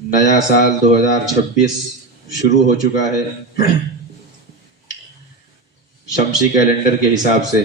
نیا سال 2026 شروع ہو چکا ہے شمسی کیلنڈر کے حساب سے۔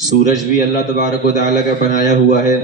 سورج بھی اللہ تبارک و تعالیٰ کا بنایا ہوا ہے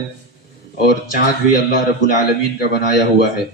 اور چاند بھی اللہ رب العالمین کا بنایا ہوا ہے۔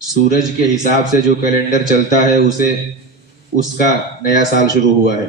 سورج کے حساب سے جو کیلنڈر چلتا ہے اس کا نیا سال شروع ہوا ہے،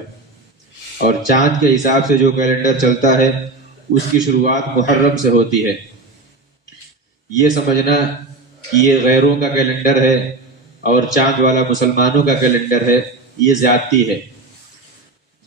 اور چاند کے حساب سے جو کیلنڈر چلتا ہے اس کی شروعات محرم سے ہوتی ہے۔ یہ سمجھنا کہ یہ غیروں کا کیلنڈر ہے اور چاند والا مسلمانوں کا کیلنڈر ہے، یہ زیادتی ہے۔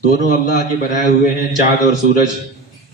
دونوں اللہ کے بنائے ہوئے ہیں، چاند اور سورج،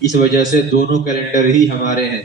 اس وجہ سے دونوں کیلنڈر ہی ہمارے ہیں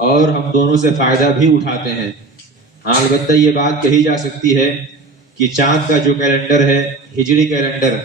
اور ہم دونوں سے فائدہ بھی اٹھاتے ہیں۔ ہاں، البتہ یہ بات کہی جا سکتی ہے کہ چاند کا جو کیلنڈر ہے، ہجری کیلنڈر،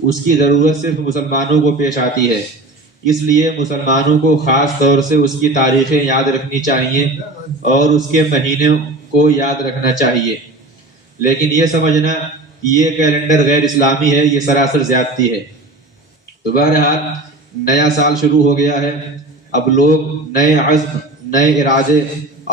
اس کی ضرورت صرف مسلمانوں کو پیش آتی ہے، اس لیے مسلمانوں کو خاص طور سے اس کی تاریخیں یاد رکھنی چاہیے اور اس کے مہینے کو یاد رکھنا چاہیے۔ لیکن یہ سمجھنا کہ یہ کیلنڈر غیر اسلامی ہے، یہ سراسر زیادتی ہے۔ تو بہرحال نیا سال شروع ہو گیا ہے، اب لوگ نئے عزم، نئے ارادے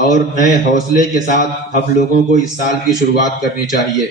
اور نئے حوصلے کے ساتھ ہم لوگوں کو اس سال کی شروعات کرنی چاہیے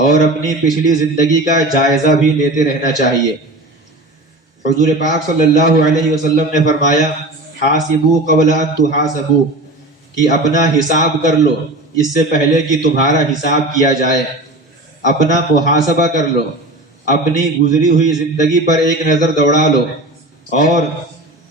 اور اپنی پچھلی زندگی کا جائزہ بھی لیتے رہنا چاہیے۔ حضور پاک صلی اللہ علیہ وسلم نے فرمایا، حاسبوا قبل ان تحاسبوا، کہ اپنا حساب کر لو اس سے پہلے کہ تمہارا حساب کیا جائے۔ اپنا محاسبہ کر لو، اپنی گزری ہوئی زندگی پر ایک نظر دوڑا لو اور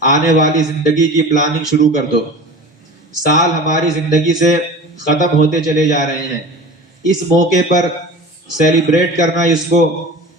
آنے والی زندگی کی پلاننگ شروع کر دو۔ سال ہماری زندگی سے ختم ہوتے چلے جا رہے ہیں، اس موقع پر سیلیبریٹ کرنا اس کو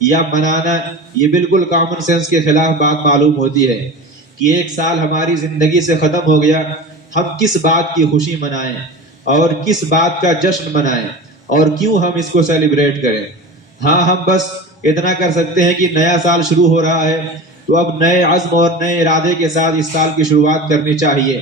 یا منانا، یہ بالکل کامن سینس کے خلاف بات معلوم ہوتی ہے کہ ایک سال ہماری زندگی سے ختم ہو گیا، ہم کس بات کی خوشی منائیں اور کس بات کا جشن منائیں اور کیوں ہم اس کو سیلیبریٹ کریں۔ ہاں، ہم بس اتنا کر سکتے ہیں کہ نیا سال شروع ہو رہا ہے تو اب نئے عزم اور نئے ارادے کے ساتھ اس سال کی شروعات کرنی چاہیے۔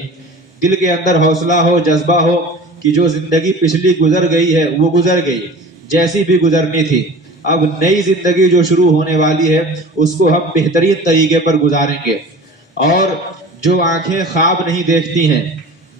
دل کے اندر حوصلہ ہو، جذبہ ہو کہ جو زندگی پچھلی گزر گئی ہے وہ گزر گئی، جیسی بھی گزرنی تھی۔ اب نئی زندگی جو شروع ہونے والی ہے اس کو ہم بہترین طریقے پر گزاریں گے۔ اور جو آنکھیں خواب نہیں دیکھتی ہیں،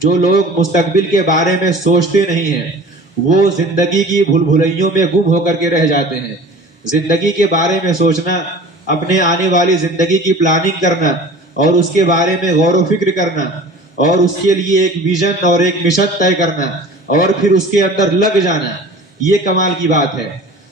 جو لوگ مستقبل کے بارے میں سوچتے نہیں ہیں، وہ زندگی کی بھول بھلائیوں میں گم ہو کر کے رہ جاتے ہیں۔ زندگی کے بارے میں سوچنا، اپنے آنے والی زندگی کی پلاننگ کرنا اور اس کے بارے میں غور و فکر کرنا اور اس کے لیے ایک ویژن اور ایک مشن طے کرنا اور پھر اس کے اندر لگ جانا، یہ کمال کی بات ہے۔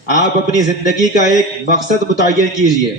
آپ اپنی زندگی کا ایک مقصد متعین کیجئے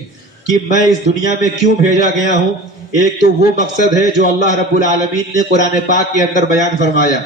کہ میں اس دنیا میں کیوں بھیجا گیا ہوں۔ ایک تو وہ مقصد ہے جو اللہ رب العالمین نے قرآن پاک کے اندر بیان فرمایا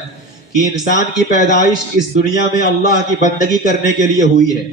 کہ انسان کی پیدائش اس دنیا میں اللہ کی بندگی کرنے کے لیے ہوئی ہے۔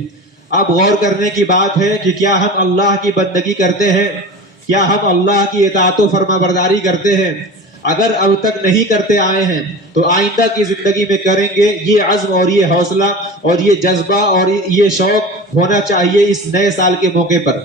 اب غور کرنے کی بات ہے کہ کیا ہم اللہ کی بندگی کرتے ہیں؟ کیا ہم اللہ کی اطاعت و فرما برداری کرتے ہیں؟ اگر اب تک نہیں کرتے آئے ہیں تو آئندہ کی زندگی میں کریں گے، یہ عزم اور یہ حوصلہ اور یہ جذبہ اور یہ شوق ہونا چاہیے اس نئے سال کے موقع پر۔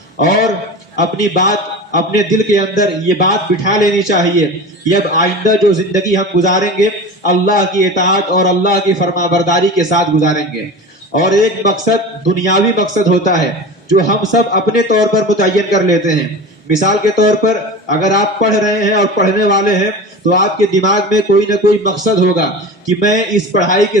اور اپنی بات، اپنے دل کے اندر یہ بات بٹھا لینی چاہیے کہ اب آئندہ جو زندگی ہم گزاریں گے اللہ کی اطاعت اور اللہ کی فرما برداری کے ساتھ گزاریں گے۔ اور ایک مقصد دنیاوی مقصد ہوتا ہے جو ہم سب اپنے طور پر متعین کر لیتے ہیں۔ مثال کے طور پر اگر آپ پڑھ رہے ہیں اور پڑھنے والے ہیں تو آپ کے دماغ میں کوئی نہ کوئی مقصد ہوگا کہ میں اس پڑھائی کے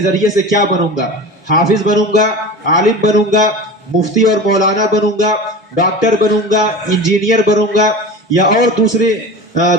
ذریعے سے کیا بنوں گا، حافظ بنوں گا، عالم بنوں گا، مفتی اور مولانا بنوں گا، ڈاکٹر بنوں گا، انجینئر بنوں گا، یا اور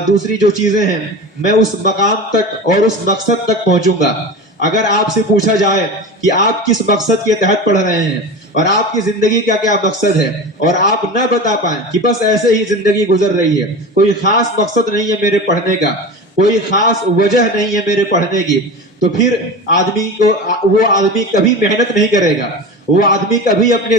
دوسری جو چیزیں ہیں، میں اس مقام تک اور اس مقصد تک پہنچوں گا۔ اگر آپ سے پوچھا جائے کہ آپ کس مقصد کے تحت پڑھ رہے ہیں اور آپ کی زندگی کا کیا مقصد ہے اور آپ نہ بتا پائیں کہ بس ایسے ہی زندگی گزر رہی ہے، کوئی خاص مقصد نہیں ہے میرے پڑھنے کا، کوئی خاص وجہ نہیں ہے میرے پڑھنے کی، تو پھر وہ آدمی کبھی محنت نہیں کرے گا، وہ آدمی کبھی اپنے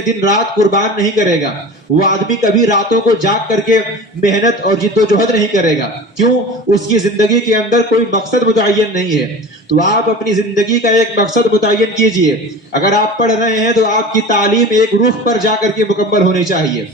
دن رات قربان نہیں کرے گا، وہ آدمی کبھی راتوں کو جاگ کر کے محنت اور جد و جہد نہیں کرے گا۔ کیوں؟ اس کی زندگی کے اندر کوئی مقصد متعین نہیں ہے۔ تو آپ اپنی زندگی کا ایک مقصد متعین کیجئے۔ اگر آپ پڑھ رہے ہیں تو آپ کی تعلیم ایک رخ پر جا کر کے مکمل ہونی چاہیے۔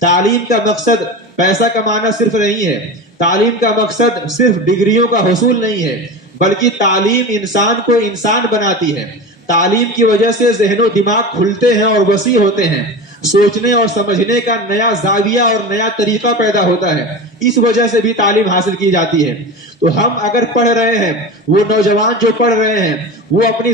تعلیم کا مقصد پیسہ کمانا صرف نہیں ہے، تعلیم کا مقصد صرف ڈگریوں کا حصول نہیں ہے، بلکہ تعلیم انسان کو انسان بناتی ہے۔ تعلیم کی وجہ سے ذہن و دماغ کھلتے ہیں اور وسیع ہوتے ہیں، سوچنے اور سمجھنے کا نیا زاویہ اور نیا طریقہ پیدا ہوتا ہے۔ اس وجہ سے بھی تعلیم حاصل کی جاتی ہے. تو ہم اگر پڑھ رہے ہیں, وہ نوجوان جو پڑھ رہے ہیں وہ اپنی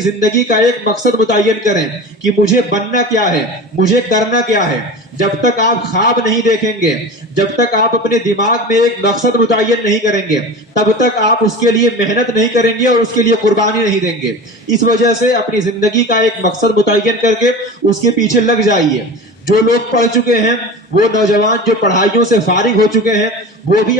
زندگی کا ایک مقصد متعین کریں کہ مجھے بننا کیا ہے, مجھے کرنا کیا ہے. جب تک آپ خواب نہیں دیکھیں گے, جب تک آپ اپنے دماغ میں ایک مقصد متعین نہیں کریں گے, تب تک آپ اس کے لیے محنت نہیں کریں گے اور اس کے لیے قربانی نہیں دیں گے. اس وجہ سے اپنی زندگی کا ایک مقصد متعین کر کے اس کے پیچھے لگ جائیے. جو لوگ پڑھ چکے ہیں, وہ نوجوان جو پڑھائیوں سے فارغ ہو چکے ہیں, وہ بھی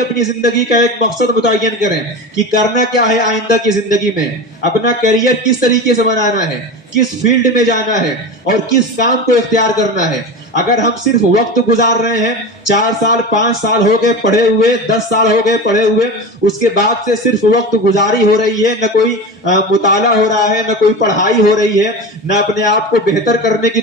اپنی زندگی کا ایک مقصد متعین کریں کہ کرنا کیا ہے آئندہ کی زندگی میں, اپنا کیریئر کس طریقے سے بنانا ہے, کس فیلڈ میں جانا ہے اور کس کام کو اختیار کرنا ہے. اگر ہم صرف وقت گزار رہے ہیں, 4 سال 5 سال ہو گئے پڑھے ہوئے, 10 سال ہو گئے پڑھے ہوئے, اس کے بعد سے صرف وقت گزاری ہو رہی ہے, نہ کوئی مطالعہ ہو رہا ہے, نہ کوئی پڑھائی ہو رہی ہے, نہ اپنے آپ کو بہتر کرنے کی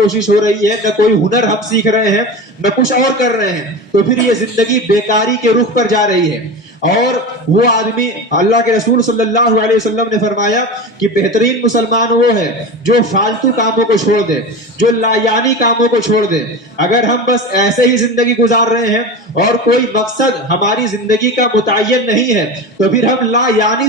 کوشش ہو رہی ہے, نہ کوئی ہنر ہم سیکھ رہے ہیں, نہ کچھ اور کر رہے ہیں, تو پھر یہ زندگی بیکاری کے رخ پر جا رہی ہے. اور وہ آدمی, اللہ کے رسول صلی اللہ علیہ وسلم نے فرمایا کہ بہترین مسلمان وہ ہے جو فالتو کاموں کو چھوڑ دے, جو لایانی کاموں کو چھوڑ دے. اگر ہم بس ایسے ہی زندگی گزار رہے ہیں اور کوئی مقصد ہماری زندگی کا متعین نہیں ہے, تو پھر ہم لایانی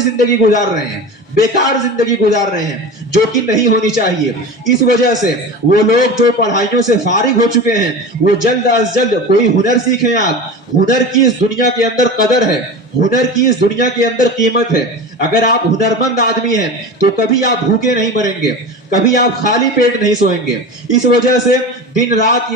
زندگی گزار رہے ہیں, بیکار زندگی گزار رہے ہیں, جو کہ نہیں ہونی چاہیے. اس وجہ سے وہ لوگ جو پڑھائیوں سے فارغ ہو چکے ہیں, وہ جلد از جلد کوئی ہنر سیکھیں. آپ, ہنر کی اس دنیا کے اندر قدر ہے, ہنر کی اس دنیا کے اندر قیمت ہے. اگر آپ ہنرمند آدمی ہیں تو کبھی آپ بھوکے نہیں مریں گے, کبھی آپ خالی پیٹ نہیں سوئیں گے. اس وجہ سے دن رات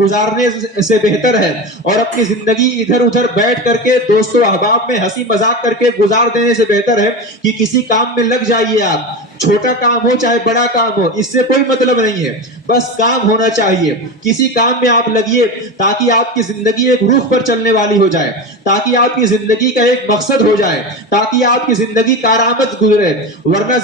گزارنے سے بہتر ہے اور اپنی زندگی ادھر ادھر بیٹھ کر کے دوستوں احباب میں ہنسی مذاق کر کے گزار دینے سے بہتر ہے کہ کسی کام میں لگ جائیے. آپ, چھوٹا کام ہو چاہے بڑا کام ہو, اس سے کوئی مطلب نہیں ہے, بس کام ہونا چاہیے. کسی کام میں آپ لگیے تاکہ آپ کی زندگی ایک رخ پر چلنے والی ہو جائے, تاکہ آپ کی زندگی کا ایک مقصد ہو جائے, تاکہ آپ کی زندگی کارآمد گزرے. ورنہ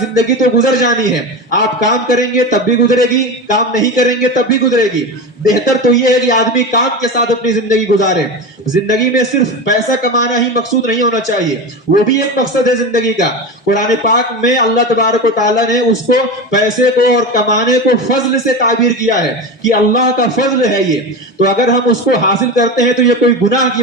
زندگی تو گزر جانی ہے, آپ کام کریں گے تب بھی گزرے گی, کام نہیں کریں گے تب بھی گزرے گی. بہتر تو یہ ہے کہ آدمی کام کے ساتھ اپنی زندگی گزارے. زندگی میں صرف پیسہ کمانا ہی مقصود نہیں ہونا چاہیے, وہ بھی ایک مقصد ہے زندگی کا. قرآن پاک میں اللہ تبارک و تعالیٰ نے اس کو, پیسے کو اور کمانے کو فضل سے تعبیر کیا ہے کہ اللہ کا فضل ہے یہ. تو اگر ہم اس کو حاصل کرتے ہیں تو یہ کوئی گناہ کی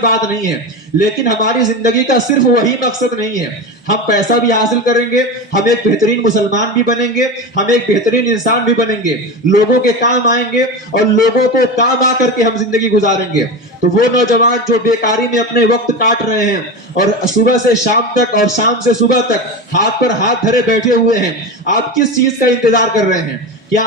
بات نہیں ہے, لیکن ہماری زندگی کا صرف وہی مقصد نہیں ہے. ہم پیسہ بھی حاصل کریں گے, ہم ایک بہترین مسلمان بھی بنیں گے, ہم ایک بہترین انسان بھی بنیں گے, لوگوں کے کام آئیں گے اور لوگوں کو کام آ کر کے ہم زندگی گزاریں گے. تو وہ نوجوان جو بیکاری میں اپنے وقت کاٹ رہے ہیں اور صبح سے شام تک اور شام سے صبح تک ہاتھ پر ہاتھ دھرے بیٹھے ہوئے ہیں, آپ کس چیز کا انتظار کر رہے ہیں؟ کیا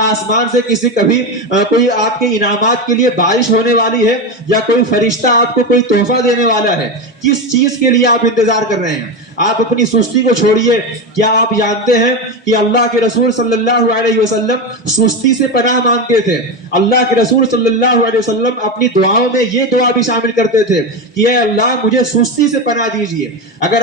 آسمان سے کسی کبھی کوئی آپ کے انعامات کے لیے بارش ہونے والی ہے, یا کوئی فرشتہ آپ کو کوئی تحفہ دینے والا ہے؟ کس چیز کے لیے آپ انتظار کر رہے ہیں؟ آپ اپنی سستی کو چھوڑیے. کیا آپ جانتے ہیں کہ اللہ کے رسول صلی اللہ علیہ وسلم سستی سے پناہ مانگتے تھے؟ اللہ کے رسول صلی اللہ علیہ وسلم اپنی دعاؤں میں یہ دعا بھی شامل کرتے تھے کہ اے اللہ مجھے سستی سے پناہ دیجیے. اگر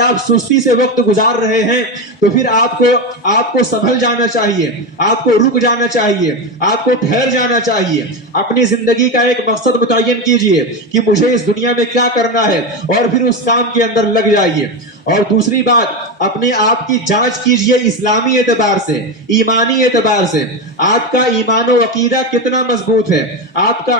آپ سستی سے وقت گزار رہے ہیں تو پھر آپ کو سنبھل جانا چاہیے, آپ کو رک جانا چاہیے, آپ کو ٹھہر جانا چاہیے. اپنی زندگی کا ایک مقصد متعین کیجیے کہ مجھے اس دنیا میں کیا کرنا ہے, اور پھر اس کام کے اندر لگ جائیے. اور دوسری بات, اپنے آپ کی جانچ کیجئے اسلامی اعتبار سے, ایمانی اعتبار سے. آپ کا ایمان و عقیدہ کتنا مضبوط ہے, آپ کا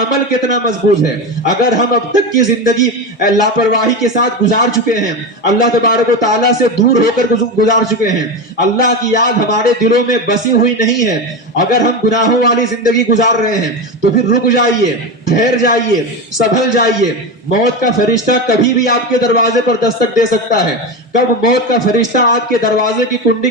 عمل کتنا مضبوط ہے. اگر ہم اب تک کی زندگی لاپرواہی کے ساتھ گزار چکے ہیں, اللہ تبارک و تعالیٰ سے دور ہو کر گزار چکے ہیں, اللہ کی یاد ہمارے دلوں میں بسی ہوئی نہیں ہے, اگر ہم گناہوں والی زندگی گزار رہے ہیں, تو پھر رک جائیے, ٹھہر جائیے, سنبھل جائیے. موت کا فرشتہ کبھی بھی آپ کے دروازے پر دستک دے سکتا ہے. کب موت کا فرشتہ آپ کے دروازے کی کنڈی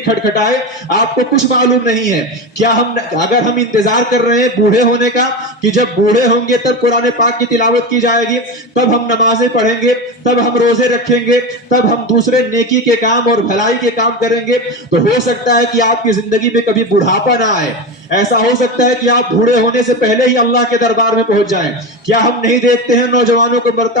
کھٹکھٹائے آپ کو کچھ معلوم نہیں ہے. کیا اگر ہم انتظار کر رہے ہیں بوڑھے ہونے کا کہ جب بوڑھے ہوں گے تب قرآن پاک کی تلاوت کی جائے گی, تب ہم نمازیں پڑھیں گے, تب ہم روزے رکھیں گے, تب ہم دوسرے نیکی کے کام اور بھلائی کے کام کریں گے, تو ہو سکتا ہے کہ آپ کی زندگی میں کبھی بڑھاپا نہ آئے. ایسا ہو سکتا ہے کہ آپ بوڑھے ہونے سے پہلے ہی اللہ کے دربار میں پہنچ جائیں. کیا ہم نہیں دیکھتے ہیں نوجوانوں کو مرتا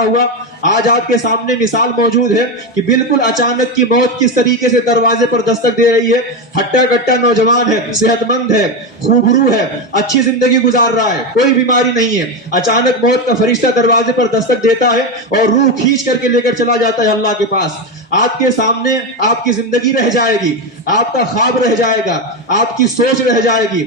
ہوا؟ آج آپ کے سامنے مثال موجود ہے کہ بالکل اچانک کی موت کس طریقے سے دروازے پر دستک دے رہی ہے. ہٹا کٹا نوجوان ہے, صحت مند ہے, خوبرو ہے, اچھی زندگی گزار رہا ہے, کوئی بیماری نہیں ہے, اچانک موت کا فرشتہ دروازے پر دستک دیتا ہے اور روح کھینچ کر کے لے کر چلا جاتا ہے اللہ کے پاس. آپ کے سامنے آپ کی زندگی رہ جائے گی, آپ کا خواب رہ جائے گا, آپ کی سوچ رہ جائے گی,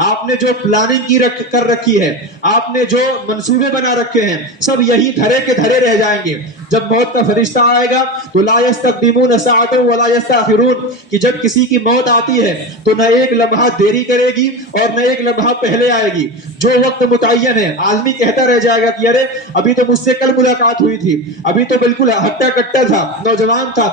آپ نے جو پلاننگ کر رکھی ہے, آپ نے جو منصوبے بنا رکھے ہیں, سب یہی دھرے کے دھرے رہ جائیں گے. جب موت کا فرشتہ آئے گا تو لا یستقدمون ساعۃ ولا یستاخرون, کہ جب کسی کی موت آتی ہے تو نہ ایک لمحہ دیری کرے گی اور نہ ایک لمحہ پہلے آئے گی. جو وقت متعین ہے, آدمی کہتا رہ جائے گا کہ ارے ابھی تو مجھ سے کل ملاقات ہوئی تھی, ابھی تو بالکل ہٹا کٹا تھا, نوجوان تھا,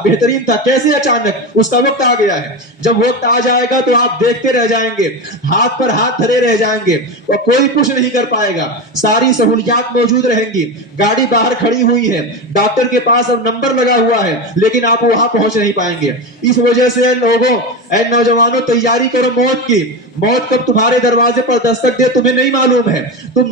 بہترین تھا, کیسے اچانک اس کا وقت آ گیا ہے. جب وقت آ جائے گا تو آپ دیکھتے رہ جائیں گے, ہاتھ پر ہاتھ دھرے رہ جائیں گے اور کوئی کچھ نہیں کر پائے گا. ساری سہولیات موجود رہیں گی, گاڑی باہر کھڑی ہوئی ہے, ڈاکٹر کے پاس اب نمبر لگا ہوا ہے, لیکن آپ وہاں پہنچ نہیں پائیں گے. اس وجہ سے لوگوں, اے نوجوانوں, تیاری کرو موت کی. موت کب تمہارے دروازے پر دستک دے تمہیں نہیں معلوم ہے. تم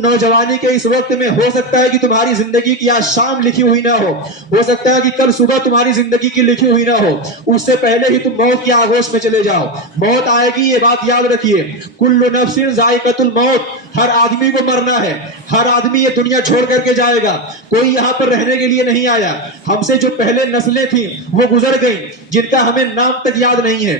نوجوانی کے اس وقت میں ہو سکتا ہے کہ تمہاری زندگی کی آج شام لکھی ہوئی نہ ہو سکتا ہے کہ کل صبح تمہاری زندگی کی لکھی ہوئی نہ ہو, اس سے پہلے ہی تم موت کی آغوش میں چلے جاؤ. موت آئے گی, یہ بات یاد رکھیے. کل نفس ذائقۃ الموت, ہر آدمی کو مرنا ہے, ہر آدمی یہ دنیا چھوڑ کر کے جائے گا. کوئی یہاں پر رہنے کے لیے نہیں آیا. ہم سے جو پہلے نسلیں تھیں وہ گزر گئیں, جن کا ہمیں نام تک یاد نہیں ہے.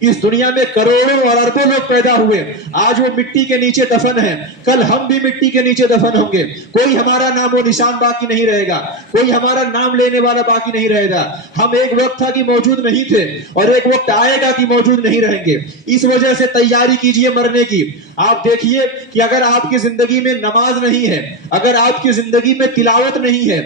اس دنیا میں کروڑوں اور اربوں لوگ پیدا ہوئے, آج وہ مٹی کے نیچے دفن ہیں, کل ہم بھی مٹی کے نیچے دفن ہوں گے. کوئی ہمارا نام و نشان باقی نہیں رہے گا, کوئی ہمارا نام لینے والا باقی نہیں رہے گا. ہم ایک وقت تھا کہ موجود نہیں تھے اور ایک وقت آئے گا کہ موجود نہیں رہیں گے. اس وجہ سے تیاری کیجئے مرنے کی. آپ دیکھیے کہ اگر آپ کی زندگی میں نماز نہیں ہے, اگر آپ کی زندگی میں تلاوت نہیں ہے,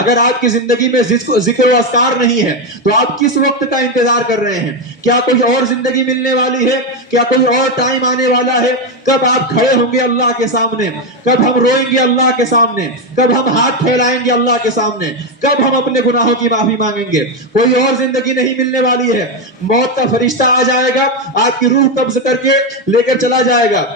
اگر آپ کی زندگی میں ذکر و اذکار نہیں ہے, تو آپ کس وقت کا انتظار کر رہے ہیں؟ کیا کوئی اور زندگی ملنے والی ہے؟ کیا کوئی اور ٹائم آنے والا ہے؟ کب آپ کھڑے ہوں گے اللہ کے سامنے, کب ہم روئیں گے اللہ کے سامنے, کب ہم ہاتھ پھیلائیں گے اللہ کے سامنے, کب ہم اپنے گناہوں کی معافی مانگیں گے؟ کوئی اور زندگی نہیں ملنے والی ہے. موت کا فرشتہ آ جائے گا, آپ کی روح قبض کر کے لے کر چلا جائے گا.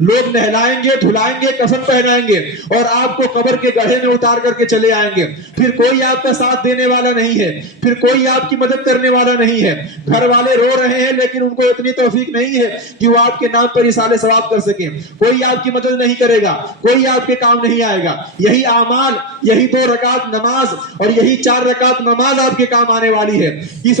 لوگ نہلائیں گے, دھلائیں گے, کفن پہنائیں گے اور آپ کو قبر کے گڑھے میں اتار کر کے چلے آئیں گے. پھر کوئی آپ کا ساتھ دینے والا نہیں ہے, پھر کوئی آپ کی مدد کرنے والا نہیں ہے. گھر والے رو رہے ہیں لیکن ان کو اتنی توفیق نہیں ہے کہ وہ آپ کے نام پر اصالہ ثواب کر سکیں. کوئی آپ کی مدد نہیں کرے گا, کوئی آپ کے کام نہیں آئے گا. یہی اعمال, یہی 2 رکعت نماز اور یہی 4 رکعت نماز آپ کے کام آنے والی ہے. اس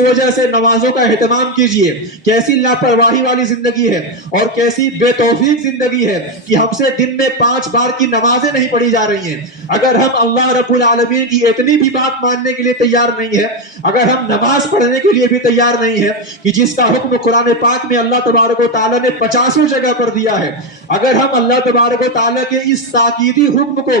وجہ سے نمازوں کا اہتمام کیجئے. کیسی لاپرواہی والی زندگی ہے اور کیسی بے توفیق زندگی ہے کہ ہم سے دن میں 5 بار کی نمازیں نہیں پڑھی جا رہی ہیں. اگر ہم اللہ رب العالمین کی اتنی بھی بات ماننے کے لیے تیار نہیں ہے, اگر ہم نماز پڑھنے کے لیے بھی تیار نہیں ہے کہ جس کا حکم قرآن پاک میں اللہ تبارک و تعالیٰ نے 50 جگہ پر دیا ہے, اگر ہم اللہ تبارک و تعالیٰ کے اس تاکیدی حکم کو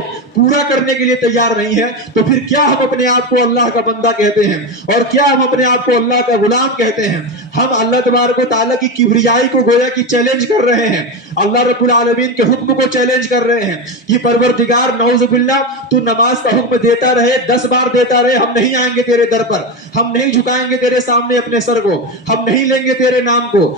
پورا کرنے کے لیے تیار نہیں ہے, تو پھر کیا ہم اپنے آپ کو اللہ کا بندہ کہتے ہیں اور کیا ہم اپنے آپ کو اللہ کا غلام کہتے ہیں؟ ہم اللہ تبارک و تعالیٰ کی کبریائی کو گویا کہ چیلنج کر رہے ہیں, اللہ رب العالمین کے حکم کو چیلنج کر رہے ہیں کہ پروردگار نعوذ باللہ تو نماز کا حکم دیتا رہے, 10 بار دیتا رہے, ہم نہیں آئیں گے تیرے در پر, ہم نہیں جھکائیں گے تیرے سامنے اپنے سر کو, ہم نہیں لیں گے تیرے نام کو.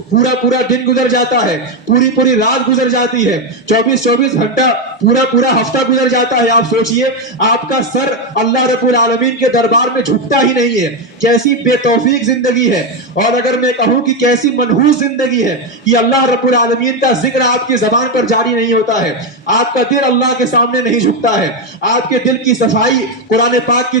پورا دن گزر جاتا ہے, پوری رات گزر جاتی ہے, 24 گھنٹہ, پورا ہفتہ گزر جاتا ہے. آپ سوچئے آپ کا سر اللہ رب العالمین کے دربار میں جھکتا ہی نہیں ہے. کیسی بے توفیق زندگی ہے, اور اگر میں کہوں کہ کیسی منحوس زندگی ہے کہ اللہ رب العالمین کا ذکر آپ کی زبان پر جاری نہیں ہوتا ہے, آپ کا دل اللہ کے سامنے نہیں جھکتا ہے, آپ کے دل کی صفائی قرآن پاک کی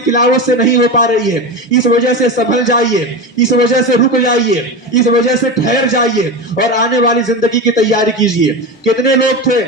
تلاوت سے نہیں ہو پا رہی ہے. اس وجہ سے سنبھل جائیے, اس وجہ سے رک جائیے, اس وجہ سے ٹھہر جائیے اور آنے والی زندگی کی تیاری کیجیے. کتنے لوگ تھے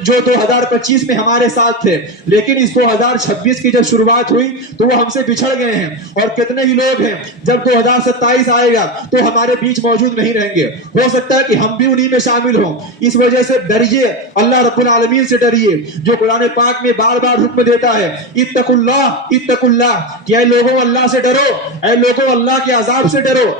جو 2025 میں ہمارے ساتھ تھے, لیکن اس 2026 کی جب شروعات ہوئی تو وہ ہم سے بچھڑ گئے ہیں, اور کتنے ہی لوگ ہیں جب 2027 آئے گا تو ہمارے بیچ موجود نہیں رہیں گے. ہو سکتا ہے کہ ہم بھی انہی میں شامل ہوں. اس وجہ سے ڈریے, اللہ رب العالمین سے ڈریے جو قرآن پاک میں بار بار حکم دیتا ہے, اتقوا اللہ, کہ اے لوگوں اللہ سے ڈرو, اے لوگوں اللہ کے عذاب سے ڈرو.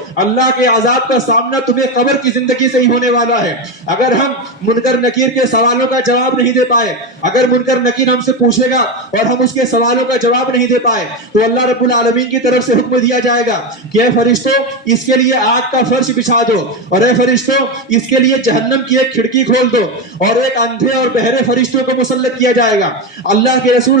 اللہ کے عذاب کا سامنا تمہیں قبر کی زندگی سے ہی ہونے والا ہے. اگر ہم منکر نکیر کے سوالوں کا جواب نہیں دے پائے, اگر منکر نکیر ہم سے پوچھے گا اور ہم اس کے سوالوں کا جواب نہیں دے پائے, تو اللہ رب العالمین کی طرف سے حکم دیا جائے گا کہ اے فرشتوں اس کے لیے آگ کا فرش بچھا دو, اور اے فرشتوں اس کے لیے جہنم کی ایک کھڑکی کھول دو, اور ایک اندھے اور بہرے فرشتوں کو مسلط کیا جائے گا. اللہ کے رسول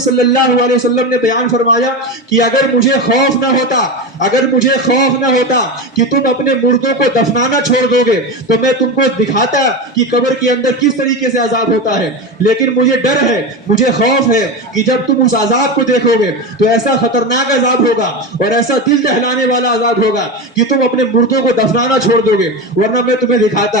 صلی اللہ علیہ وسلم نے بیان فرمایا کہ اگر مجھے خوف نہ ہوتا کہ تم اپنے مردوں کو دفنانا چھوڑ دو گے تو میں تم کو دکھاتا کہ قبر کے اندر کس طریقے سے عذاب ہوتا ہے, لیکن مجھے ڈر ہے, مجھے خوف ہے کہ جب تم اس عذاب کو دیکھو گے تو ایسا خطرناک عذاب ہوگا اور ایسا دل دہلانے آنے والا عذاب ہوگا کہ تم اپنے مردوں کو دفنانا چھوڑ دو گے، ورنہ میں تمہیں دکھاتا۔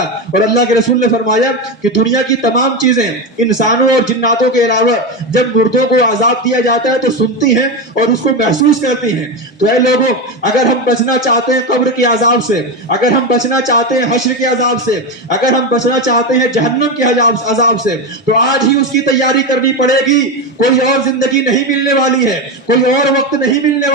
اور اللہ کے رسول نے فرمایا کہ دنیا کی تمام چیزیں انسانوں اور جناتوں کے علاوہ جب مردوں کو عذاب دیا جاتا ہے تو سنتی ہیں اور اس کو محسوس کرتی ہیں۔ تو اے لوگوں، اگر ہم بچنا چاہتے ہیں قبر کے عذاب سے، اگر ہم بچنا چاہتے ہیں حشر کے عذاب سے، اگر ہم بچنا چاہتے ہیں جہنم کے عذاب سے، تو آج ہی اس کی تیاری کرنی پڑے گی۔ کوئی اور زندگی نہیں ملنے والی ہے، کوئی اور وقت نہیں ملنے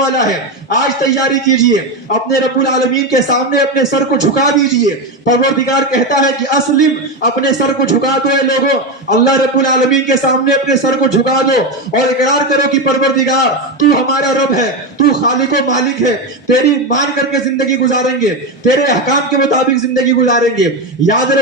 والا ہے۔ آج تیاری کیجئے، اپنے رب العالمین کے سامنے اپنے سر کو جھکا دیجئے۔ پروردگار کہتا ہے کہ اسلم، اپنے سر کو جھکا دو۔ اے لوگوں، اللہ رب العالمین کے سامنے اپنے سر کو جھکا دو اور اقرار کرو کہ پروردگار تو ہمارا رب ہے، تو خالق و مالک ہے، تیری مان کر کے زندگی گزاریں گے، تیرے احکام کے مطابق زندگی گزاریں گے۔ یاد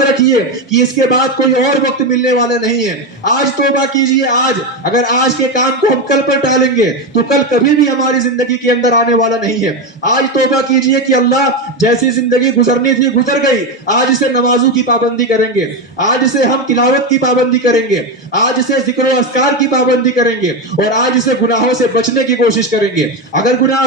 رکھیے کہ اس کے بعد کوئی اور وقت ملنے والا نہیں ہے۔ آج توبہ کیجئے، آج اگر آج کے کام کو ہم کل پر ٹالیں گے تو کل کبھی بھی ہماری زندگی کے اندر آنے والا نہیں ہے۔ آج توبہ کیجئے کہ اللہ جیسی زندگی گزرنی تھی گزر گئی، آج سے نمازوں کی پابندی کریں گے، آج سے ہم تلاوت کی پابندی کریں گے، آج سے ذکر و اذکار کی پابندی کریں گے، اور آج سے گناہوں سے بچنے کی کوشش کریں گے۔ اگر گناہ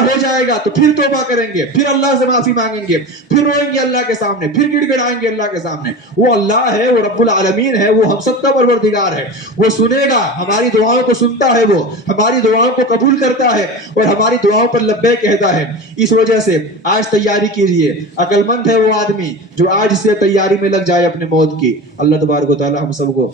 ہو جائے گا تو پھر توبہ کریں گے، پھر اللہ سے معافی مانگیں گے، پھر روئیں گے اللہ کے سامنے، پھر گڑ گڑائیں گے اللہ کے سامنے۔ وہ اللہ ہے، وہ رب العالمین ہے، وہ ہم سب کا پروردگار ہے، وہ سنے گا، ہماری دعاؤں کو سنتا ہے، وہ ہماری دعاؤں کو قبول کرتا ہے اور ہماری دعاؤں پر لبیک کہتا ہے۔ اس وجہ سے آج تیاری کیجئے۔ عقل مند ہے وہ آدمی جو آج سے تیاری میں لگ جائے اپنے موت کی۔ اللہ تبارک و تعالی ہم سب کو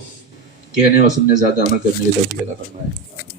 کہنے اور سننے زیادہ عمل کرنے کی توفیق عطا فرمائے۔